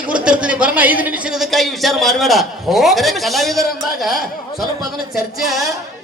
ಪೂರ್ತಿ ಗುರುತಿರ್ತೀನಿ ಬರೋಣ 5 ನಿಮಿಷ ಇದಕ್ಕಾಗಿ ವಿಚಾರ ಮಾಡಬೇಡ ಕಲಾವಿದರ ಅಂದಾಗ ಸ್ವಲ್ಪ ಅದನ್ನ ಚರ್ಚೆ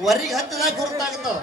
ಹೊರಗೆ ಹತ್ತದಾಗ ಗುರುತಾಗ್ತದ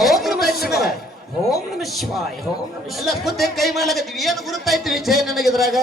ಓಂ ನಮಃ ಶಿವಾಯ ಓಂ ನಮಃ ಎಲ್ಲ ಖುದ್ದ ಕೈ ಮಾಡ್ಲಾಕತ್ತೀವಿ ಏನು ಗುರುತಾಯ್ತು ವಿಷಯ ನನಗೆ ಇದ್ರಾಗ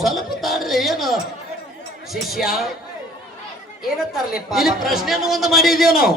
ಸ್ವಲ್ಪ ತಾಡ್ರಿ ಏನು ಶಿಷ್ಯ ಏನಂತಾರಲಿಪ್ಪ ಇಲ್ಲಿ ಪ್ರಶ್ನೆನೂ ಒಂದು ಮಾಡಿದೀವಿ ನಾವು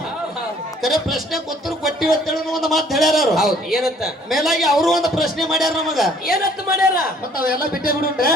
ಕರೆ ಪ್ರಶ್ನೆ ಉತ್ತರ ಕೊಟ್ಟಿವಿ ಅಂತ ಹೇಳಿ ಒಂದು ಮಾತು ಹೇಳ್ಯಾರ ಅವ್ರು ಹೌದು ಏನಂತ ಮೇಲಾಗಿ ಅವರು ಒಂದು ಪ್ರಶ್ನೆ ಮಾಡ್ಯಾರ ನಮಗ ಏನಂತ ಮಾಡ್ಯಾರ ಮತ್ತ ಅವೆಲ್ಲ ಬಿಟ್ಟೆ ಬಿಡುಂಡ್ರೆ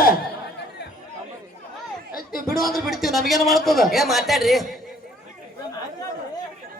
ಬಿಡು ಅಂದ್ರೆ ಬಿಡ್ತೀವಿ ನಮಗೇನು ಮಾಡ್ತದ ಮಾತಾಡ್ರಿ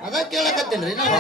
ಅದ ಕೇಳಕತ್ತೇನ್ರಿ ನಾನು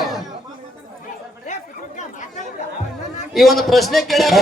ಈ ಒಂದು ಪ್ರಶ್ನೆ ಕೇಳ್ಯಾರ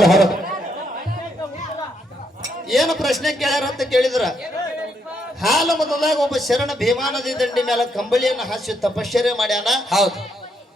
ಏನು ಪ್ರಶ್ನೆ ಕೇಳ್ಯಾರ ಅಂತ ಕೇಳಿದ್ರ ಹಾಲು ಮೊದಲಾಗ ಒಬ್ಬ ಶರಣ ಭೀಮಾ ನದಿ ದಂಡಿ ಮೇಲೆ ಕಂಬಳಿಯನ್ನು ಹಾಸಿ ತಪಶ್ಚರ್ಯ ಮಾಡ್ಯಾನ ಹೌದು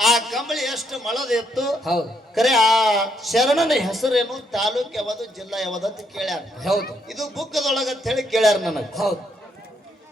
ಆ ಕಂಬಳಿ ಎಷ್ಟು ಮಳದಿತ್ತು ಹೌದು ಕರೆ ಆ ಶರಣನ ಹೆಸರೇನು ತಾಲೂಕ್ ಯಾವುದು ಜಿಲ್ಲಾ ಯಾವುದು ಅಂತ ಕೇಳ್ಯಾರ ಹೌದು ಇದು ಬುಕ್ಕದೊಳಗ ಅಂತ ಹೇಳಿ ಕೇಳ್ಯಾರ ನನಗೆ ಹೌದು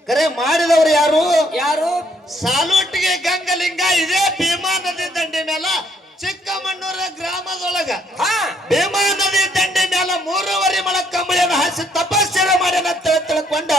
ಕರೆ ಮಾಡಿದವರು ಯಾರು ಯಾರು ಸಾಲೋಟಿಗೆ ಗಂಗಲಿಂಗ ಇದೇ ಭೀಮಾ ನದಿ ದಂಡಿ ಮೇಲೆ ಚಿಕ್ಕಮಣ್ಣೂರ ಗ್ರಾಮದೊಳಗ ಭೀಮಾ ನದಿ ದಂಡಿ ಮೇಲೆ 3.5 ಮಳ ಕಂಬಳಿಯನ್ನು ಹಾಸಿ ತಪಶ್ಚರ್ಯ ಮಾಡ್ಯಾನ ಅಂತ ತಿಳ್ಕೊಂಡ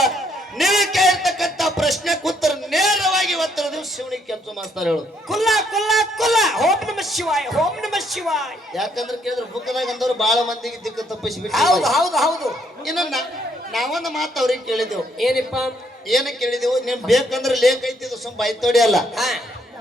ನೀವು ಕೇಳಿರ್ತಕ್ಕಂಥ ಪ್ರಶ್ನೆ ಕೂತರ ನೇರವಾಗಿ ಇವತ್ತಿನ ದಿವಸ ಶಿವನಿಗೆ ಕೆಲಸ ಮಾಸ್ತಾರ ಹೇಳು ಕುಲ್ಲ ಕುಲ್ಲ ಕುಲ್ಲ ಓಂ ನಮಃ ಶಿವಾಯ ಓಂ ನಮಃ ಶಿವಾಯ ಯಾಕಂದ್ರೆ ಕೇಳಿದ್ರೆ ಬುಕ್ಕದಾಗ ಅಂದವ್ರು ಬಹಳ ಮಂದಿಗೆ ದಿಕ್ಕು ತಪ್ಪಿಸಿಬಿಟ್ಟು ಹೌದು ಹೌದು ಹೌದು ಇನ್ನು ನಾವೊಂದು ಮಾತು ಅವ್ರಿಗೆ ಕೇಳಿದೆವು ಏನಪ್ಪ ಏನ ಕೇಳಿದೆವು ನಿಮ್ ಬೇಕಂದ್ರೆ ಲೇಖ ಐತಿದ್ದು ಸುಮ್ಮ ಬೈತೋಡಿ ಅಲ್ಲ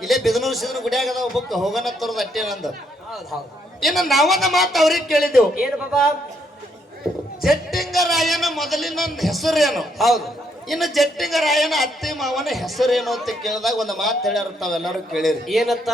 ಇಲ್ಲೇ ಬಿದನೂರು ಸಿದ್ರ ಗುಡಿಯಾಗ ಅದಾವ ಬುಕ್ ಹೋಗೋಣ ತರೋದು ಅಟ್ಟೆ ನಂದು ಇನ್ನು ನಾವೊಂದು ಮಾತು ಅವ್ರಿಗೆ ಕೇಳಿದೆವು ಏನು ಬಾಬಾ ಜಟ್ಟಿಂಗರಾಯನ ಮೊದಲಿನ ಹೆಸರೇನು ಹೌದು ಇನ್ನು ಜಟ್ಟಿಂಗರಾಯನ ಅತ್ತಿ ಮಾವನ ಹೆಸರೇನು ಅಂತ ಕೇಳಿದಾಗ ಒಂದು ಮಾತು ಹೇಳ್ಯಾರ ತಾವೆಲ್ಲರೂ ಕೇಳಿರಿ ಏನಂತ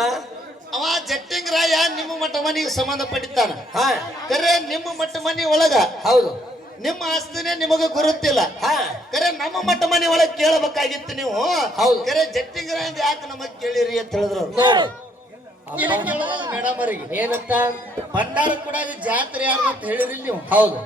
ಅವ ಜಟ್ಟಿಂಗರಾಯ ನಿಮ್ಮ ಮಠ ಮನಿಗೆ ಸಂಬಂಧ ಪಡಿತಾನ ಕರೆ ನಿಮ್ಮ ಮಠ ಮನಿ ಒಳಗ ಹೌದು ನಿಮ್ಮ ಆಸ್ತಿನೇ ನಿಮಗ ಗುರುತಿಲ್ಲ ಕರೆ ನಮ್ಮ ಮಠ ಮನಿ ಒಳಗೆ ಕೇಳಬೇಕಾಗಿತ್ತು ನೀವು ಕರೆ ಜಟ್ಟಿಂಗರಾಯ ಯಾಕೆ ನಮಗ್ ಕೇಳಿರಿ ಅಂತ ಹೇಳಿದ್ರು ಮೇಡಮ್ ಅವರಿಗೆ ಏನಂತ ಭಂಡಾರ ಕೂಡ ಜಾತ್ರೆ ಯಾರು ಅಂತ ಹೇಳಿರಿ ನೀವು ಹೌದು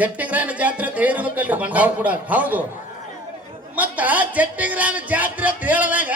ಜಟ್ಟಿಂಗರಾಯನ ಜಾತ್ರೆ ಅಂತ ಹೇಳಿರ್ಬೇಕಲ್ರಿ ಭಂಡಾರ ಕೂಡ ಹೌದು ಮತ್ತ ಜಟ್ಟಿಂಗರಾಯನ ಜಾತ್ರೆ ಅಂತ ಹೇಳಿದಾಗ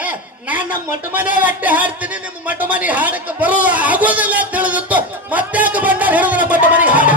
ನಾನ್ ನಮ್ಮ ಮಠ ಮನೆ ಅಟ್ಟೆ ಹಾಡ್ತೀನಿ ನಿಮ್ಮ ಮಠ ಮನೆಗೆ ಹಾಡಕ್ಕೆ ಬರೋದು ಆಗೋದಿಲ್ಲ ಅಂತ ಹೇಳಿದಿತ್ತು ಮತ್ತೆ ಭಂಡಾರ ಹೇಳಿದ್ರು ನಮ್ಮ ಮಠ ಮನೆಗೆ ಹಾಡ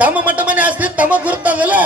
ತಮ್ಮ ಮಠ ಮನೆ ಆಸ್ತಿ ತಮ್ಮ ಗುರ್ತದಲ್ಲ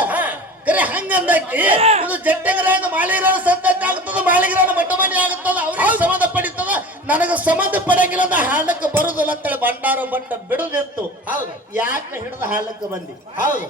ಕರೆ ಹಂಗಂದಾಕಿ ಇದು ಜಟ್ಟಿಂಗರಾಯನ ಮಾಳಿಗರ ಸಂತತಿ ಆಗ್ತದ ಮಾಳಿಗರನ ಮಠ ಮನೆ ಆಗ್ತದ ಅವ್ರಿಗೆ ಸಂಬಂಧ ಪಡಿತದ ನನಗೆ ಸಂಬಂಧ ಪಡಂಗಿಲ್ಲ ಅಂತ ಹಾಡಕ್ಕೆ ಬರುದಿಲ್ಲ ಅಂತೇಳಿ ಭಂಡಾರ ಬಟ್ಟ ಬಿಡುದಿತ್ತು ಹೌದು ಯಾಕೆ ಹಿಡಿದ ಹಾಡಕ್ಕೆ ಬಂದಿ ಹೌದು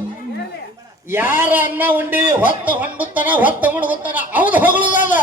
ಯಾರ ಅನ್ನ ಉಂಡಿ ಹೊತ್ತ ಹೊಂಡುತ್ತಾನ ಹೊತ್ತ ಮುಳುಗುತ್ತಾನ ಹೌದು ಹೊಗಳುದಾದ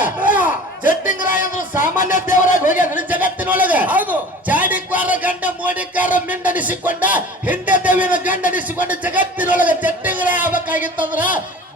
ಜಟ್ಟಿಂಗರಾಯ ಅಂದ್ರೆ ಸಾಮಾನ್ಯ ದೇವರಾಗ ಹೋಗ್ಯ ಜಗತ್ತಿನೊಳಗ ಹೌದು ಚಾಡಿಕ್ವಾರ ಗಂಡ ಮೋಡಿಕಾರ ಮಿಂಡನಿಸಿಕೊಂಡ ಹಿಂದೆ ದೇವಿನ ಗಂಡನಿಸಿಕೊಂಡ ಜಗತ್ತಿನೊಳಗ ಜಟ್ಟಿಂಗರಾಯ ಆಗ್ಬೇಕಾಗಿತ್ತಂದ್ರ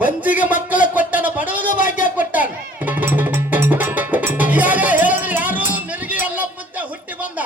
ಬಂಜಿಗೆ ಮಕ್ಕಳ ಕೊಟ್ಟಾನ ಬಡವಗ ಭಾಗ್ಯ ಕೊಟ್ಟಾನ ಈಗಾಗಲೇ ಹೇಳಿದ್ರೆ ಯಾರು ಮಿರ್ಗಿ ಎಲ್ಲ ಮುದ್ದೆ ಹುಟ್ಟಿ ಬಂದ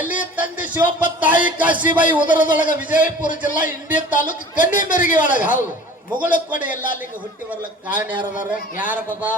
ಎಲ್ಲಿ ತಂದೆ ಶಿವಪ್ಪ ತಾಯಿ ಕಾಶಿಬಾಯಿ ಉದರದೊಳಗ ವಿಜಯಪುರ ಜಿಲ್ಲಾ ಇಂಡಿ ತಾಲೂಕು ಕನ್ನಿ ಮೆರುಗಿ ಒಳಗ ಹೌದು ಮುಗಳ ಕೊಡೆ ಎಲ್ಲ ಅಲ್ಲಿಗೆ ಹುಟ್ಟಿ ಬರ್ಲಕ್ ಕಾರಣ ಯಾರದಾರ ಯಾರ ಬಾಬಾ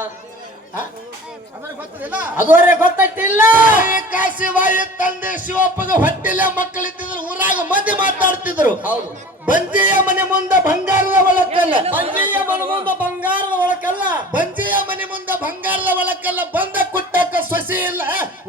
ಅದುವರೆ ಗೊತ್ತಿಲ್ಲ ಕಾಶಿಬಾಯಿ ತಂದೆ ಶಿವಪ್ಪಗ ಹೊಟ್ಟಿಲ್ಲ ಮಕ್ಕಳಿದ್ದಿದ್ರು ಊರಾಗ ಮಂದಿ ಮಾತಾಡ್ತಿದ್ರು ಹೌದು ಬಂಜಿಯ ಮನೆ ಮುಂದೆ ಬಂಗಾರದ ಒಳಕಲ್ಲ ಬಂಜಿಯ ಮನೆ ಮುಂದೆ ಬಂಗಾರದ ಒಳಕಲ್ಲ ಬಂಜಿಯ ಮನೆ ಮುಂದೆ ಬಂಗಾರದ ಒಳಕಲ್ಲ ಬಂದ ಕುಟ್ಟಕ್ಕ ಸೊಸಿ ಇಲ್ಲ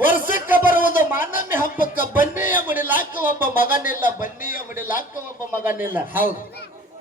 ವರ್ಷಕ್ಕೆ ಬರುವುದು ಮಾನಮ್ಯ ಹಬ್ಬಕ್ಕ ಬನ್ನಿಯ ಮುಡಿಲಾಕ ಒಬ್ಬ ಮಗನಿಲ್ಲ ಬನ್ನಿಯ ಮುಡಿಲಾಕ ಒಬ್ಬ ಮಗನಿಲ್ಲ ಹೌದು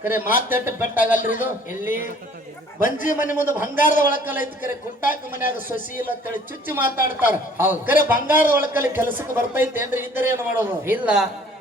ಕರೆ ಮಾತಾಟ ಬೆಟ್ಟಾಗಲ್ರಿ ಇದು ಎಲ್ಲಿ ಬಂಜಿ ಮನೆ ಮುಂದೆ ಬಂಗಾರದ ಒಳಕಲ್ಲ ಐತಿ ಕರೆ ಕುಟ್ಟಾಕ ಮನ್ಯಾಗ ಸೊಸಿ ಇಲ್ಲ ಅಂತೇಳಿ ಚುಚ್ಚಿ ಮಾತಾಡ್ತಾರ ಹೌದು ಕರೆ ಬಂಗಾರದ ಒಳಕಲ್ಲಿ ಕೆಲಸಕ್ಕೆ ಬರ್ತೈತಿ ಏನ್ರಿ ಇದ್ರೆ ಏನು ಮಾಡೋದು ಇಲ್ಲ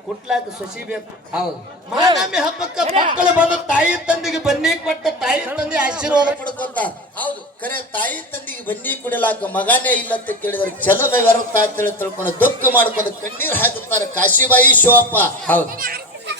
ಕುಟ್ಲಾಕ ಸೊಸಿ ಬೇಕು ಹೌದು ಮಾನಮ್ಯ ಹಬ್ಬಕ್ಕ ಮಕ್ಕಳು ಬಂದು ತಾಯಿ ತಂದಿಗೆ ಬನ್ನಿ ಕೊಟ್ಟ ತಾಯಿ ತಂದೆ ಆಶೀರ್ವಾದ ಪಡ್ಕೊಂತ ಹೌದು ಕರೆ ತಾಯಿ ತಂದಿಗೆ ಬನ್ನಿ ಕುಡಿಲಾಕ ಮಗನೇ ಇಲ್ಲ ಅಂತ ಕೇಳಿದ್ರೆ ಚಲವೇ ವ್ಯರ್ಥ ಅಂತೇಳಿ ತಿಳ್ಕೊಂಡು ದುಃಖ ಮಾಡ್ಕೊಂಡು ಕಣ್ಣೀರ್ ಹಾಕುತ್ತಾರೆ ಕಾಶಿಬಾಯಿ ಶಿವಪ್ಪ ಹೌದು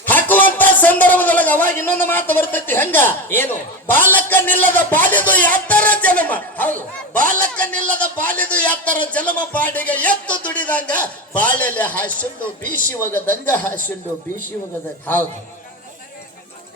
ಹಾಕುವಂತ ಸಂದರ್ಭದೊಳಗ ಅವಾಗ ಇನ್ನೊಂದು ಮಾತು ಬರ್ತೈತಿ ಹೆಂಗ ಏನು ಬಾಲಕ ನಿಲ್ಲದ ಬಾಲ್ಯದು ಯಾತರ ಜನ್ಮ ಹೌದು ಬಾಲಕ ನಿಲ್ಲದ ಬಾಲ್ಯದು ಯಾತರ ಜನ್ಮ ಬಾಡಿಗೆ ಎತ್ತು ದುಡಿದಂಗ ಬಾಳೆಲೆ ಹಾಸುಂಡು ಬೀಸಿ ಒಗದಂಗ ಹಾಸುಂಡು ಬೀಸಿ ಒಗದಂಗ ಹೌದು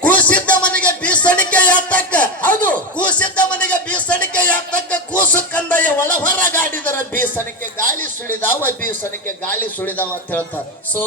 ಕೂಸಿದ್ದ ಮನೆಗೆ ಬೀಸಣಿಕೆ ಯಾತಕ್ಕ ಹೌದು ಕೂಸಿದ್ದ ಮನೆಗೆ ಬೀಸಣಿಕೆ ಯಾತಕ್ಕ ಕೂಸು ಕಂದಯ್ಯ ಒಳ ಹೊರಗಾಡಿದರ ಬೀಸಣಿಕೆ ಗಾಳಿ ಸುಳಿದಾವ ಬೀಸಣಿಕೆ ಗಾಳಿ ಸುಳಿದಾವ ಅಂತ ಹೇಳ್ತಾರೆ ಸೋ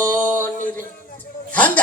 ಹಂಗ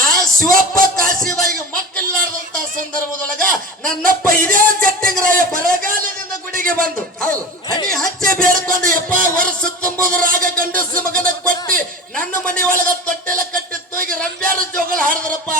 ಆ ಶಿವಪ್ಪ ಕಾಶಿಬಾಯಿಗೆ ಮಕ್ಕಳಿಲ್ಲಾರ್ದಂತ ಸಂದರ್ಭದೊಳಗ ನನ್ನಪ್ಪ ಇದೇ ಜಟ್ಟಿಂಗರಾಯ ಬರಗಾಲದಿಂದ ಗುಡಿ ಮನೆಗೆ ಬಂದು ಹೌದು ಹನಿ ಹಚ್ಚೆ ಬೇಡ್ಕೊಂಡು ಯಪ್ಪ ವರ್ಷ ತುಂಬುದ್ರಾಗ ಗಂಡಸ ಮಗನ ಕೊಟ್ಟಿ ನನ್ನ ಮನೆ ಒಳಗ ತೊಟ್ಟೆಲ್ಲ ಕಟ್ಟಿ ತೂಗಿ ರಂಬ್ಯಾರ ಜೋಗಳ ಹಾಡಿದ್ರಪ್ಪ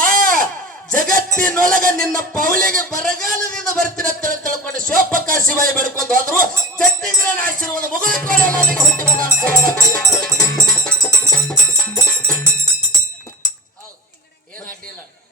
ಜಗತ್ತಿನೊಳಗ ನಿನ್ನ ಪೌಳಿಗೆ ಬರಗಾಲದಿಂದ ಬರ್ತೀನಿ ಅಂತ ತಿಳ್ಕೊಂಡು ಶಿವಪ್ಪ ಶಿವಾಯಿ ಬೇಡ್ಕೊಂಡು ಹೋದ್ರು ಚಟ್ಟಿಂಗ್ರನ ಆಶೀರ್ವಾದ ಮುಗಿದು ಕೂಡ ನನಗೆ ಹುಟ್ಟಿ ಬಂದ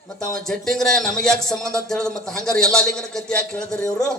ಮತ್ತ ಅವ ಜಟ್ಟಿಂಗ್ರ ನಮಗೆ ಯಾಕೆ ಸಂಬಂಧ ಅಂತ ಹೇಳಿದ್ರು ಮತ್ತೆ ಹಂಗಾರ ಎಲ್ಲಾ ಲಿಂಗನ ಕತ್ತಿ ಯಾಕೆ ಹೇಳಿದ್ರಿ ಇವ್ರು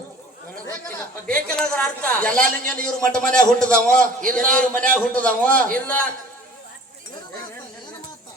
ಬೇಕಲ್ಲ ಅರ್ಥ ಎಲ್ಲಾ ಲಿಂಗನ ಇವ್ರ ಮಠ ಮನ್ಯಾಗ ಹುಟ್ಟದವ ಇಲ್ಲ. ಇವ್ರ ಮನ್ಯಾಗ ಹುಟ್ಟದವ ಇಲ್ಲ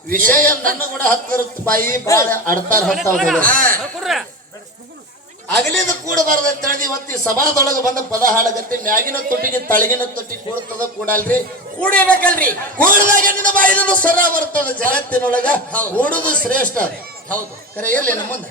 ವಿಷಯ ನನ್ನ ಕೂಡ ಹತ್ತರ ಬಾಯಿ ಬಾಳ ಅಡ್ತಾರ ಹೊಂಟಾವ ಅಗಲಿದ ಕೂಡಬಾರ್ದು ಅಂತ ಹೇಳಿ ಇವತ್ತು ಈ ಸಭಾದೊಳಗೆ ಬಂದ ಪದ ಹಾಡಗತ್ತಿ ಮ್ಯಾಗಿನ ತುಟಿಗೆ ತಳಗಿನ ತುಟಿ ಕೂಡ್ತದ ಕೂಡಲ್ರಿ ಕೂಡಿರ್ಬೇಕಲ್ರಿ ಕೂಡದಾಗ ನಿನ್ನ ಬಾಯಿನ ಸ್ವರ ಬರ್ತದ ಜಗತ್ತಿನೊಳಗ ಕೂಡುದು ಶ್ರೇಷ್ಠ ಹೌದು ಕರೆ ಇರ್ಲಿ ನಮ್ಮ ಮುಂದೆ